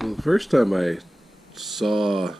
So the first time I saw a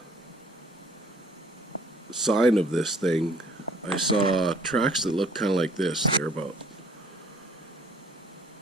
sign of this thing, I saw tracks that looked kind of like this. They're about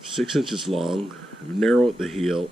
6 inches long, narrow at the heel,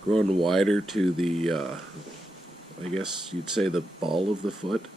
growing wider to the, I guess you'd say the ball of the foot,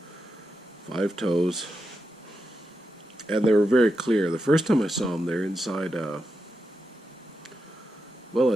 5 toes, and they were very clear. The first time I saw them, they're inside a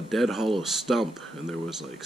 dead hollow stump, and there was like,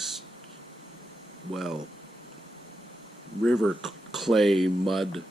river clay, mud,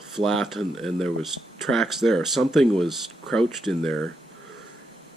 flat, and there was tracks there. Something was crouched in there,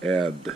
and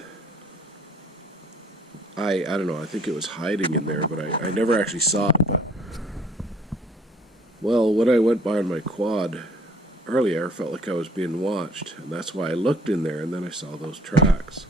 I don't know, I think it was hiding in there, but I never actually saw it. But, well, when I went by on my quad earlier, I felt like I was being watched, and that's why I looked in there, and then I saw those tracks.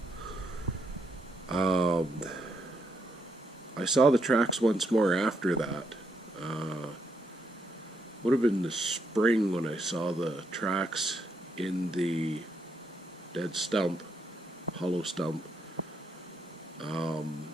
I saw the tracks once more after that. Would have been the spring when I saw the tracks in the dead stump, hollow stump. And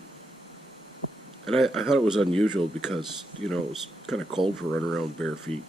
I thought it was unusual because, it was kind of cold for running around bare feet.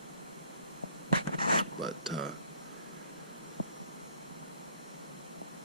But,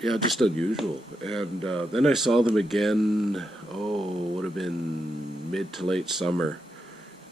yeah, just unusual. And then I saw them again, would have been mid to late summer.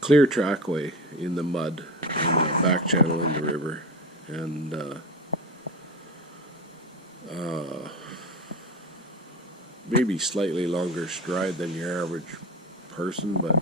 Clear trackway in the mud, in the back channel in the river. And maybe slightly longer stride than your average person, but,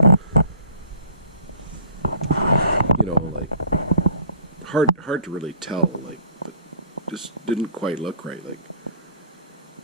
like, hard to really tell, like, but just didn't quite look right, like,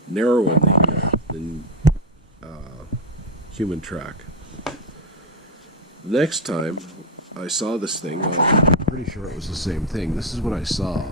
narrower in the heel than human track. The next time I saw this thing, well, I'm pretty sure it was the same thing. This is what I saw.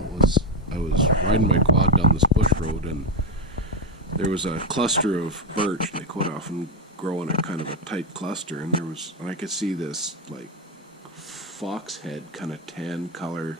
I was riding my quad down this bush road, and there was a cluster of birch. They quite often grow in a kind of a tight cluster, and I could see this like fox head, kind of tan color,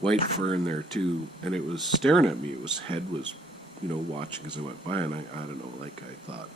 white fur in there too, and it was staring at me. Its head was, watching as I went by, and I don't know, like I thought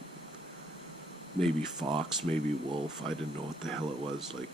maybe fox, maybe wolf. I didn't know what the hell it was. Like,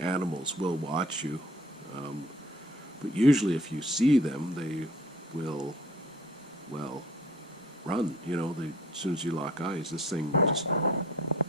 animals will watch you, but usually if you see them, they will, run. As soon as you lock eyes, this thing just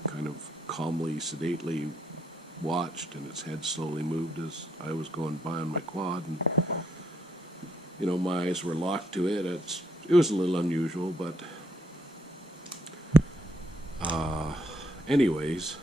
kind of calmly, sedately watched, and its head slowly moved as I was going by on my quad, and my eyes were locked to it. It was a little unusual, but anyways,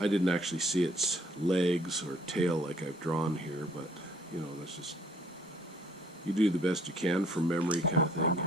I didn't actually see its legs or tail like I've drawn here, but that's just, you do the best you can from memory, kind of thing.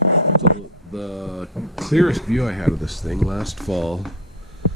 And, so the clearest view I had of this thing last fall,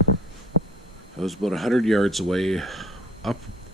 I was about 100 yards away,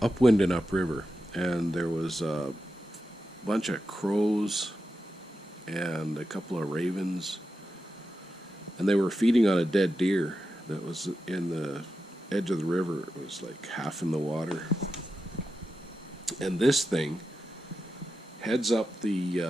upwind and upriver, and there was a bunch of crows and a couple of ravens, and they were feeding on a dead deer that was in the edge of the river. It was like half in the water, and this thing heads up the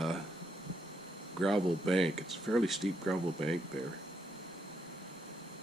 gravel bank. It's a fairly steep gravel bank there,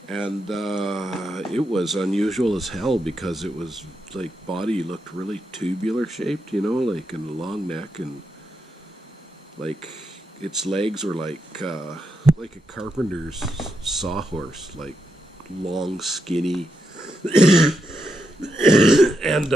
and it was unusual as hell because it was like body looked really tubular shaped, like in a long neck, and like its legs were like a carpenter's sawhorse, like long, skinny, and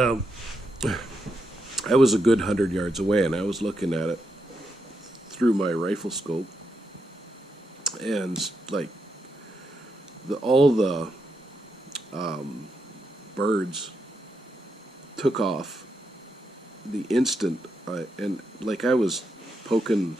I was a good 100 yards away, and I was looking at it through my rifle scope, and like all the birds took off the instant, and like I was poking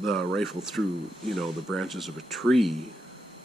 the rifle through, the branches of a tree,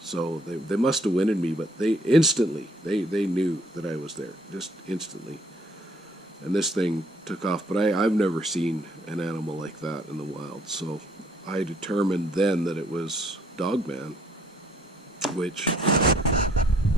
so they must have winded me, but they instantly, they knew that I was there, just instantly. And this thing took off, but I've never seen an animal like that in the wild, so I determined then that it was Dogman, which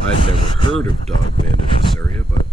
I'd never heard of Dogman in this area, but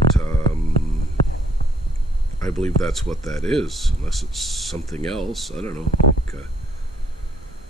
I believe that's what that is, unless it's something else. I don't know. Like,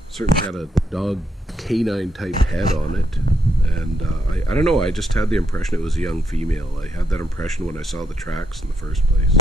certainly had a dog canine type head on it, and I don't know. I just had the impression it was a young female. I had that impression when I saw the tracks in the first place.